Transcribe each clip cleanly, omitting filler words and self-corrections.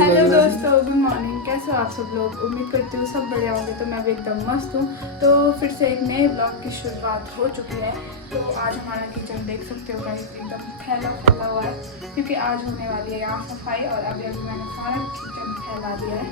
Hello दोस्तों, good morning. कैसे हो आप सब लोग? उम्मीद करती हूँ सब बढ़िया होंगे। तो मैं भी एकदम मस्त हूँ। तो फिर से एक नए ब्लॉग की शुरुआत हो चुकी है। तो आज हमारा किचन देख सकते हो गाइस, एकदम फैला हुआ है क्योंकि आज होने वाली है यहाँ सफाई। और अभी मैंने सारा किचन फैला दिया है।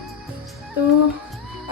तो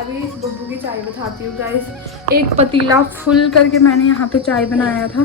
अभी इस बब्बू की चाय बताती हूँ गाइस। एक पतीला फुल करके मैंने यहाँ पे चाय बनाया था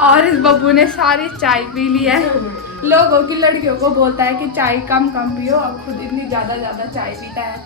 और इस बब्बू ने सारी चाय पी ली है। लोगों की लड़कियों को बोलता है कि चाय कम पियो, अब खुद इतनी ज़्यादा चाय पीता है।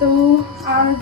तो आज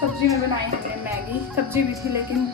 सब्जी में बनाई है मैगी। सब्जी भी थी लेकिन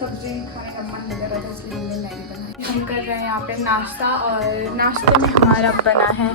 सब्जी खाने का मन लग रहा था इसलिए हमने मैगी बनाई। हम कर रहे हैं यहाँ पे नाश्ता और नाश्ते में हमारा बना है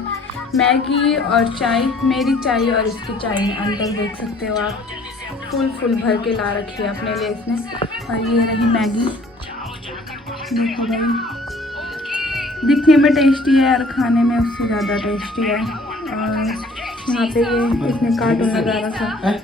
मैगी और चाय। मेरी चाय और इसकी चाय अंदर देख सकते हो आप, फुल भर के ला रखी है अपने लिए इसने। और ये रही मैगी, देखो भाई, दिखने में टेस्टी है और खाने में उससे ज़्यादा टेस्टी है। और यहाँ पे ये इसने कार्टून लगा रखा है।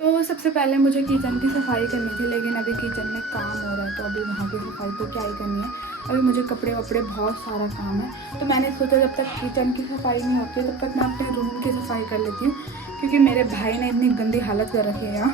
तो सबसे पहले मुझे किचन की सफाई करनी थी, लेकिन अभी किचन में काम हो रहा है तो अभी वहाँ की सफाई तो क्या ही करनी है। अभी मुझे कपड़े वपड़े बहुत सारा काम है। तो मैंने सोचा जब तक किचन की सफाई नहीं होती तब तक मैं अपने रूम की सफाई कर लेती हूँ, क्योंकि मेरे भाई ने इतनी गंदी हालत कर रखी है यहाँ,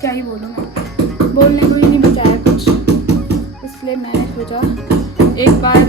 क्या ही बोलूँ मैं, बोलने को ही नहीं बचाया कुछ। इसलिए मैंने सोचा एक बार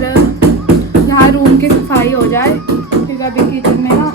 यहाँ रूम की सफाई हो जाए, फिर अभी किचन में ना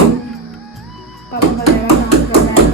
पापा वगैरह काम कर रहे हैं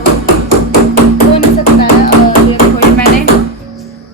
तो नहीं सकता है। और ये देखो, ये मैंने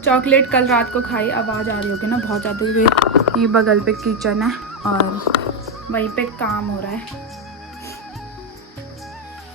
चॉकलेट कल रात को खाई। आवाज़ आ रही होगी ना बहुत ज़्यादा। ये बगल पे किचन है और वहीं पे काम हो रहा है।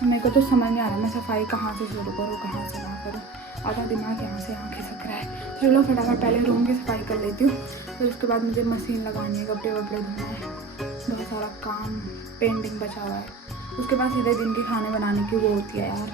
मेरे को तो समझ नहीं आ रहा मैं सफाई कहाँ से शुरू करूँ कहाँ से ना करूँ। आधा दिमाग यहाँ से यहाँ खिसक रहा है। चलो फटाफट पहले रूम की सफाई कर लेती हूँ, फिर उसके बाद मुझे मशीन लगानी है, कपड़े वपड़े धोना है, बहुत सारा काम पेंडिंग बचा हुआ है। उसके बाद सीधे दिन के खाने बनाने की वो होती है यार।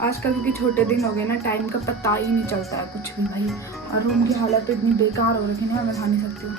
आजकल क्योंकि छोटे दिन हो गए ना, टाइम का पता ही नहीं चलता है कुछ भी भाई। और रूम की हालत तो इतनी बेकार हो रखी है, मैं बता नहीं सकती हूँ।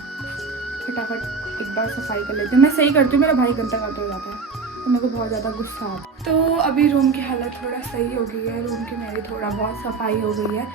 फटाफट एक बार सफाई कर लेती हूँ। मैं सही करती हूँ, मेरा भाई गंदा करते हो जाता है तो मेरे को बहुत ज़्यादा गुस्सा आता है। तो अभी रूम की हालत थोड़ा सही हो गई है, रूम की मेरी थोड़ा बहुत सफाई हो गई है।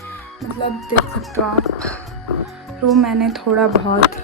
मतलब देख सकते हो आप, रूम मैंने थोड़ा बहुत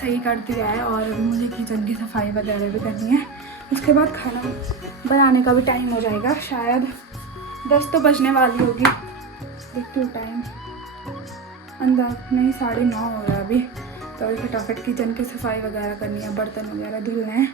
सही कर दिया है। और अभी मुझे किचन की सफाई वगैरह भी करनी है। उसके बाद खाना बनाने का भी टाइम हो जाएगा, शायद 10 तो बजने वाली होगी, देखती हूँ टाइम। अंदर नहीं 9:30 हो रहा है अभी। तो अभी फटाफट किचन की सफाई वगैरह करनी है, बर्तन वगैरह धुलने हैं।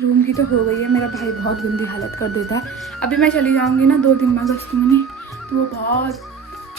रूम की तो हो गई है, मेरा भाई बहुत गंदी हालत कर देता है। अभी मैं चली जाऊँगी ना 2 दिन में अगस्त तो वो बहुत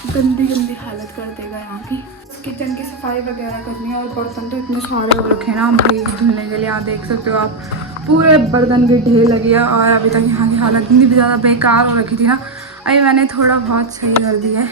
गंदी हालत कर देगा यहाँ की। किचन की सफाई वगैरह करनी है और बर्तन तो इतने सारे हो रखे हैं ना भाई धुलने के लिए। आप देख सकते हो आप, पूरे बर्तन के ढेर लगी है। और अभी तक यहाँ की हालत इतनी ज़्यादा बेकार हो रखी थी ना, अभी मैंने थोड़ा बहुत सही कर दिया है,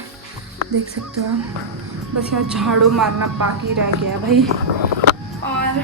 देख सकते हो आप। बस यहाँ झाड़ू मारना बाकी रह गया है भाई। और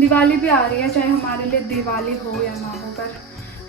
दिवाली भी आ रही है, चाहे हमारे लिए दिवाली हो या ना हो, पर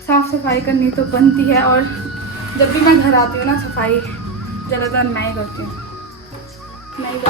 साफ़ सफाई करनी तो बनती है। और जब भी मैं घर आती हूँ ना, सफाई ज़्यादातर मैं ही करती हूँ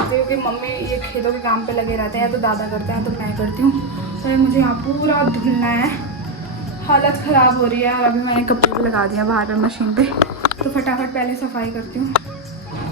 क्योंकि मम्मी ये खेतों के काम पे लगे रहते हैं, या तो दादा करते हैं तो मैं करती हूँ। तो मुझे यहाँ पूरा धुलना है, हालत ख़राब हो रही है। और अभी मैंने कपड़े भी लगा दिया बाहर पे मशीन पे। तो फटाफट पहले सफाई करती हूँ,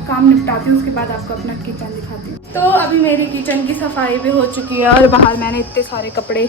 काम निपटाती हूँ, उसके बाद आपको अपना किचन दिखाती हूँ। तो अभी मेरी किचन की सफाई भी हो चुकी है और बाहर मैंने इतने सारे कपड़े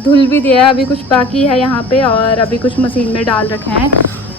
धुल भी दिया। अभी कुछ बाकी है यहाँ पे और अभी कुछ मशीन में डाल रखे हैं।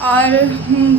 और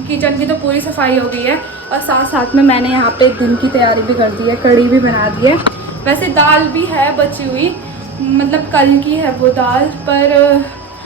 किचन की तो पूरी सफाई हो गई है। और साथ में मैंने यहाँ पे दिन की तैयारी भी कर दी है, कढ़ी भी बना दी है। वैसे दाल भी है बची हुई, मतलब कल की है वो दाल, पर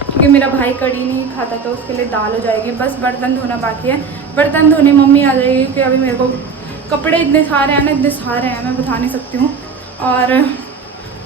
क्योंकि मेरा भाई कढ़ी नहीं खाता तो उसके लिए दाल हो जाएगी। बस बर्तन धोना बाकी है, बर्तन धोने मम्मी आ जाएगी क्योंकि अभी मेरे को कपड़े इतने सारे हैं ना, इतने सारे हैं मैं बता नहीं सकती हूँ। और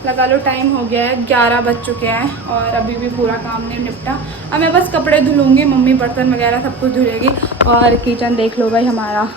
लगा लो टाइम हो गया है, 11 बज चुके हैं और अभी भी पूरा काम नहीं निपटा। अब मैं बस कपड़े धुलूँगी, मम्मी बर्तन वगैरह सब कुछ धुलेगी। और किचन देख लो भाई, हमारा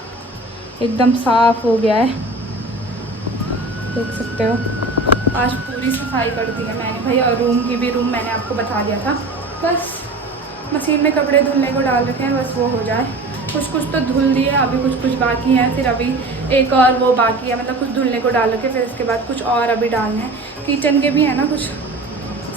एकदम साफ़ हो गया है, देख सकते हो। आज पूरी सफाई कर दी है मैंने भाई। और रूम की भी, रूम मैंने आपको बता दिया था, बस मशीन में कपड़े धुलने को डाल रखे हैं, बस वो हो जाए कुछ कुछ तो धुल दिए, अभी कुछ कुछ बाकी है, फिर अभी एक और वो बाकी है, मतलब कुछ धुलने को डाल के फिर इसके बाद कुछ और अभी डालने हैं। किचन के भी है ना कुछ,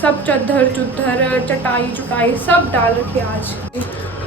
सब चद्दर चुद्दर चटाई चुटाई सब डाल रखी आज।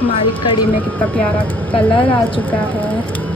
हमारी कढ़ी में कितना प्यारा कलर आ चुका है।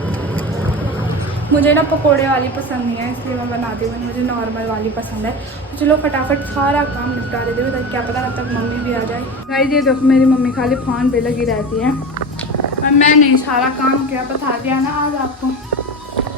मुझे ना पकोड़े वाली पसंद नहीं है, इसलिए मैं बनाती हूँ, मुझे नॉर्मल वाली पसंद है। तो चलो फटाफट सारा काम निपटा देते हुए, ताकि क्या पता तब तक मम्मी भी आ जाए। गाइस ये देखो मेरी मम्मी खाली फ़ोन पे लगी रहती है और मैंने सारा काम किया, बता दिया ना आज आपको।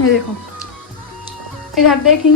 ये देखो, इधर देखी,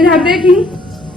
इधर देखी,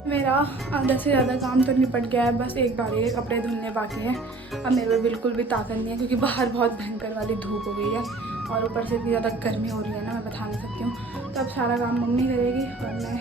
मेरा आधा से ज़्यादा काम तो निपट गया है, बस एक बार ये कपड़े धुलने बाकी हैं। अब मेरे में बिल्कुल भी ताकत नहीं है, क्योंकि बाहर बहुत भयंकर वाली धूप हो गई है और ऊपर से इतनी ज़्यादा गर्मी हो रही है ना, मैं बता नहीं सकती हूँ। तो अब सारा काम मम्मी करेगी और मैं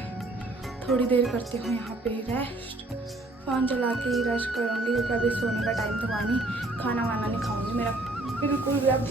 थोड़ी देर करती हूँ यहाँ पे रेस्ट, फ़ोन चला के ही रेस्ट करूँगी, क्योंकि अभी सोने का टाइम तो हुआ नहीं। खाना वाना नहीं खाऊँगी, मेरा बिल्कुल भी अब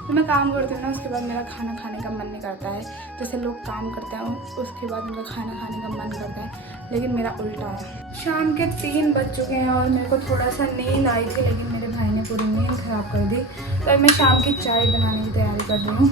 जब मैं काम करती हूँ ना उसके बाद मेरा खाना खाने का मन नहीं करता है। जैसे लोग काम करते हैं उसके बाद उनका खाना खाने का मन करता है, लेकिन मेरा उल्टा है। शाम के 3 बज चुके हैं और मेरे को थोड़ा सा नींद आई थी, लेकिन मेरे भाई ने पूरी नींद ख़राब कर दी। तो अब मैं शाम की चाय बनाने की तैयारी कर रही हूँ।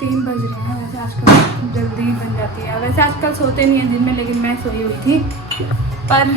3 बज रहे हैं, वैसे आजकल जल्दी ही बन जाती है। वैसे आजकल सोते नहीं हैं दिन में, लेकिन मैं सोई हुई थी, पर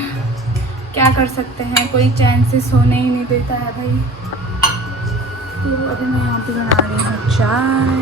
क्या कर सकते हैं, कोई चैन से सोने ही नहीं देता है भाई। तो अभी मैं यहाँ पे बना रही हूँ चाय,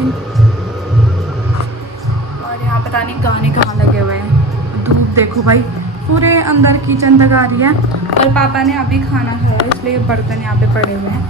और यहाँ पता नहीं गाने कहाँ लगे हुए हैं। धूप देखो भाई, पूरे अंदर किचन तक आ रही है। और पापा ने अभी खाना खाया, इसलिए बर्तन यहाँ पे पड़े हुए हैं,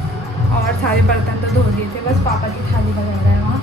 और सारे बर्तन तो धो दिए थे, बस पापा की थाली लगा रहा है वहाँ,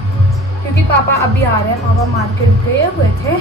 क्योंकि पापा अभी आ रहे हैं। पापा मार्केट गए हुए थे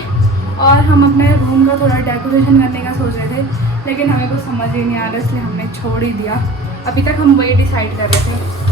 और हम अपने रूम का थोड़ा डेकोरेशन करने का सोच रहे थे, लेकिन हमें कुछ समझ ही नहीं आ रहा, इसलिए हमने छोड़ ही दिया। अभी तक हम वही डिसाइड कर रहे थे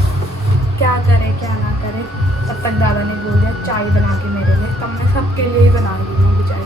क्या करें क्या ना करें, तब तक दादा ने बोल दिया चाय बना के मेरे लिए, तब मैं सबके लिए ही बना रही हूँ अभी चाय।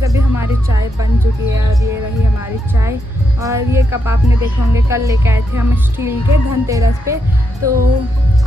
अभी हमारी चाय बन चुकी है और ये रही हमारी चाय। और ये कप आपने देखे होंगे, कल लेके आए थे हम स्टील के धनतेरस पे, तो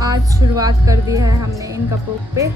आज शुरुआत कर दी है हमने इन कपों पे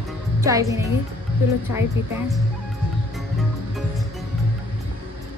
चाय पीने की। चलो चाय पीते हैं।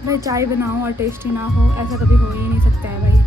भाई चाय बनाओ और टेस्टी ना हो, ऐसा कभी हो ही नहीं सकता है भाई।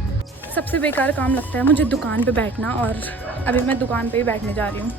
सबसे बेकार काम लगता है मुझे दुकान पे बैठना, और अभी मैं दुकान पे ही बैठने जा रही हूँ।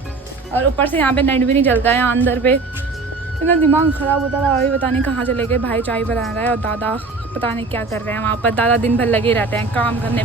और ऊपर से यहाँ पे नेट भी नहीं चलता है, यहाँ अंदर पे इतना दिमाग ख़राब होता है। अभी पता नहीं कहाँ चले गए, भाई चाय बना रहा है और दादा पता नहीं क्या कर रहे हैं वहाँ पर। दादा दिन भर लगे रहते हैं काम करने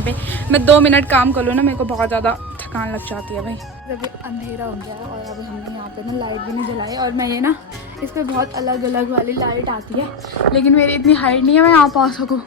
पे। मैं 2 मिनट काम कर लूँ ना, मेरे को बहुत ज़्यादा थकान लग जाती है भाई। अभी अंधेरा हो गया है और अभी हमने यहाँ पे ना लाइट भी नहीं जलाई, और मैं ये ना इस पर बहुत अलग अलग वाली लाइट आती है, लेकिन मेरी इतनी हाइट नहीं है मैं यहाँ पा सकूँ।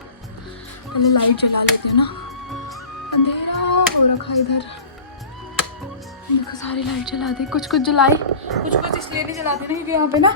पहले लाइट जला लेते हैं ना, अंधेरा हो रखा इधर। देखो सारी लाइट जला दी, कुछ कुछ जलाई, कुछ कुछ इसलिए नहीं जलाते ना क्योंकि यहाँ पे ना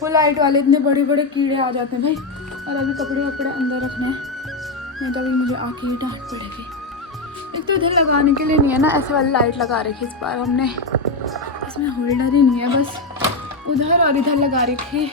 वो लाइट वाले इतने बड़े बड़े कीड़े आ जाते हैं भाई। और अभी कपड़े वपड़े अंदर रखने हैं, नहीं तो अभी मुझे आके ही डांट पड़ेगी। एक तो इधर लगाने के लिए नहीं है ना ऐसे वाली लाइट लगा रखी इस बार हमने, इसमें होल्डर ही नहीं है, बस उधर और इधर लगा रखी।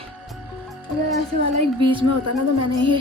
अगर ऐसे वाला एक बीच में होता ना तो मैंने ये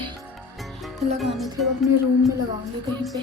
लगानी थी, अपने रूम में लगाऊंगी कहीं पे।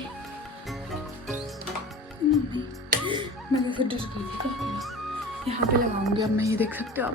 मैं जैसे डर गई थी काफ़ी। यहाँ पे लगाऊंगी अब मैं, ये देख सकते हो आप,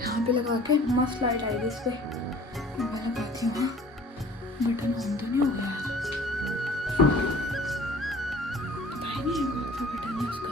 यहाँ पे लगा के मस्त लाइट आएगी इस पर। मैं लगाती हूँ, बटन ऑन तो नहीं हो गया है, पता ही नहीं है कौन सा बटन है उसका।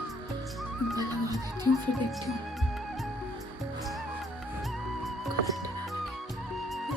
मैं लगा देती हूँ फिर देखती हूँ।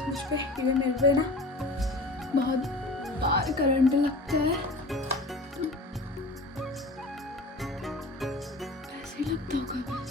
मुझ पर मेरे पे ना बहुत बार करंट लगता है, ऐसे ही लगता होगा बस,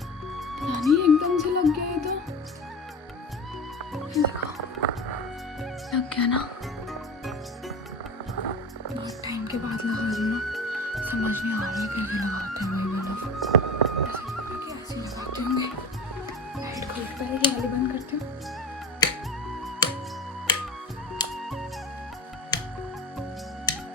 पता नहीं एकदम से लग गया है। तो देखो लग गया ना, बहुत टाइम के बाद लगा रही हूँ, समझ नहीं आ रहा है कैसे लगाते हैं वही वाला, ऐसे लगाते होंगे। लाइट खोल पहले ये वाली बंद करती हूँ।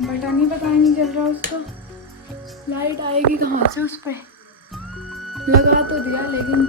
बटन ही पता नहीं चल रहा उसका, लाइट आएगी कहाँ से उस पर। लगा तो दिया लेकिन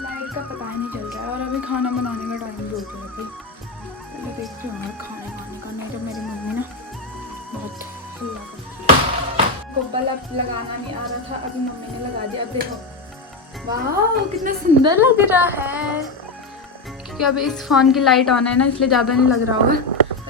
लाइट का पता ही नहीं चल रहा है। और अभी खाना बनाने का टाइम भी हो गया भाई, पहले देखती हूँ खाने वाने का, नहीं तो मेरी मम्मी ना बहुत को बल्ब लगाना नहीं आ रहा था, अभी मम्मी ने लगा दिया। अब देखो, वाह कितना सुंदर लग रहा है। क्योंकि अभी इस फ़ोन की लाइट ऑन है ना, इसलिए ज़्यादा नहीं लग रहा होगा,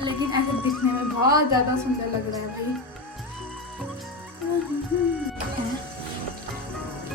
लेकिन ऐसे दिखने में बहुत ज़्यादा सुंदर लग रहा है भाई।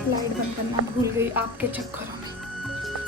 लाइट बंद करना भूल गई आपके चक्करों में,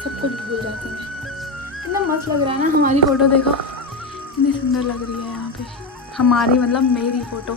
सब कुछ भूल जाती हूँ। कितना मस्त लग रहा है ना। हमारी फ़ोटो देखो कितनी सुंदर लग रही है यहाँ पे। हमारी मतलब मेरी फ़ोटो,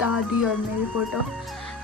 दादी और मेरी फ़ोटो,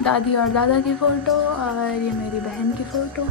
दादी और दादा की फ़ोटो, और ये मेरी बहन की फ़ोटो।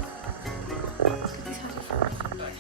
कितनी सारी फ़ोटो है।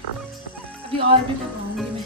अभी और भी बनवाऊँगी मैं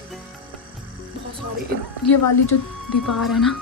बहुत सारी। ये वाली जो दीवार है ना,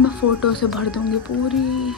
मैं फ़ोटो से भर दूँगी पूरी,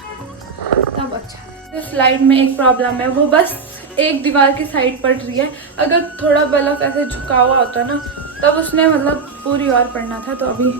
तब अच्छा है। इस स्लाइड में एक प्रॉब्लम है, वो बस एक दीवार की साइड पड़ रही है। अगर थोड़ा बल्ब ऐसे झुका हुआ होता ना, तब उसने मतलब पूरी और पड़ना था। तो अभी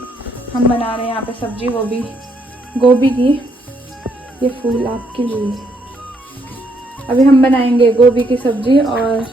हम बना रहे हैं यहाँ पे सब्जी, वो भी गोभी की। ये फूल आपके लिए। अभी हम बनाएंगे गोभी की सब्जी। और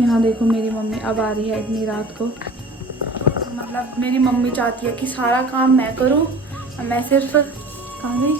यहाँ देखो मेरी मम्मी अब आ रही है इतनी रात को। मतलब मेरी मम्मी चाहती है कि सारा काम मैं करूँ और मैं सिर्फ कहाँ गई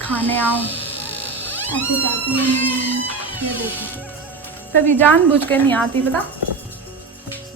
खाने आऊँ, ऐसे चाहती है मेरी मम्मी। ये देखो कभी जानबूझ के नहीं आती, पता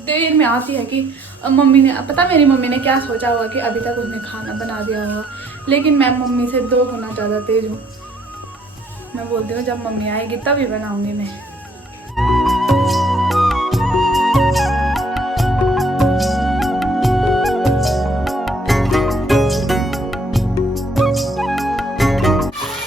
देर में आती है कि मम्मी ने, पता मेरी मम्मी ने क्या सोचा होगा कि अभी तक उसने खाना बना दिया होगा। लेकिन मैं मम्मी से 2 गुना ज़्यादा तेज़ हूँ। मैं बोलती हूँ जब मम्मी आएगी तभी बनाऊँगी मैं।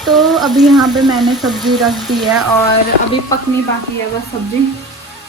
तो अभी यहाँ पे मैंने सब्ज़ी रख दी है और अभी पकनी बाकी है बस सब्ज़ी।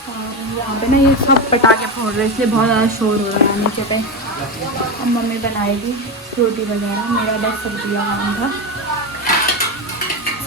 और यहाँ पे ना ये सब पटाखे फोड़ रहे हैं, इसलिए बहुत ज़्यादा शोर हो रहा है नीचे पे। अब मम्मी बनाएगी रोटी वगैरह, मेरा बस सब्ज़ी लगाना था।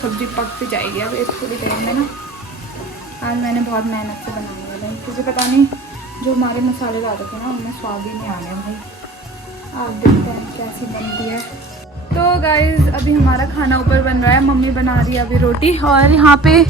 सब्ज़ी पक भी जाएगी अब एक थोड़ी देर में ना। आज मैंने बहुत मेहनत से बनाई है क्योंकि पता नहीं जो हमारे मसाले डाले थे ना, उनमें स्वाद ही नहीं आ रहे भाई। आप देखते हैं कैसी बनती है। तो गाइज़ अभी हमारा खाना ऊपर बन रहा है, मम्मी बना रही है अभी रोटी। और यहाँ पे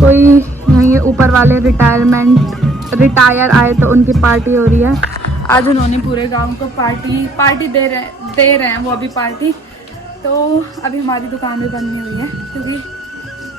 कोई यहीं ऊपर वाले रिटायर आए तो उनकी पार्टी हो रही है। आज उन्होंने पूरे गांव को पार्टी दे रहे हैं वो अभी पार्टी। तो अभी हमारी दुकान भी बननी हुई है क्योंकि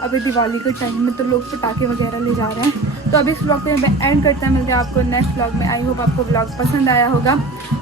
अभी दिवाली के टाइम में तो लोग पटाखे वगैरह ले जा रहे हैं। तो अभी इस व्लॉग पे एंड करते हैं, मिलते हैं आपको नेक्स्ट व्लॉग में। आई होप आपको व्लॉग पसंद आया होगा।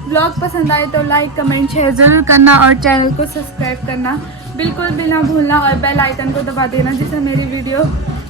व्लॉग पसंद आए तो लाइक कमेंट शेयर ज़रूर करना और चैनल को सब्सक्राइब करना बिल्कुल भी ना भूलना, और बेल आइकन को दबा देना जिससे मेरी वीडियो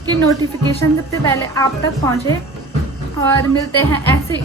की नोटिफिकेशन सबसे पहले आप तक पहुँचे। और मिलते हैं ऐसे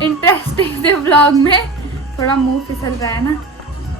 इंटरेस्टिंग से व्लॉग में। थोड़ा मुँह फिसल रहा है ना,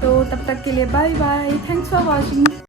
तो तब तक के लिए bye bye, thanks for watching.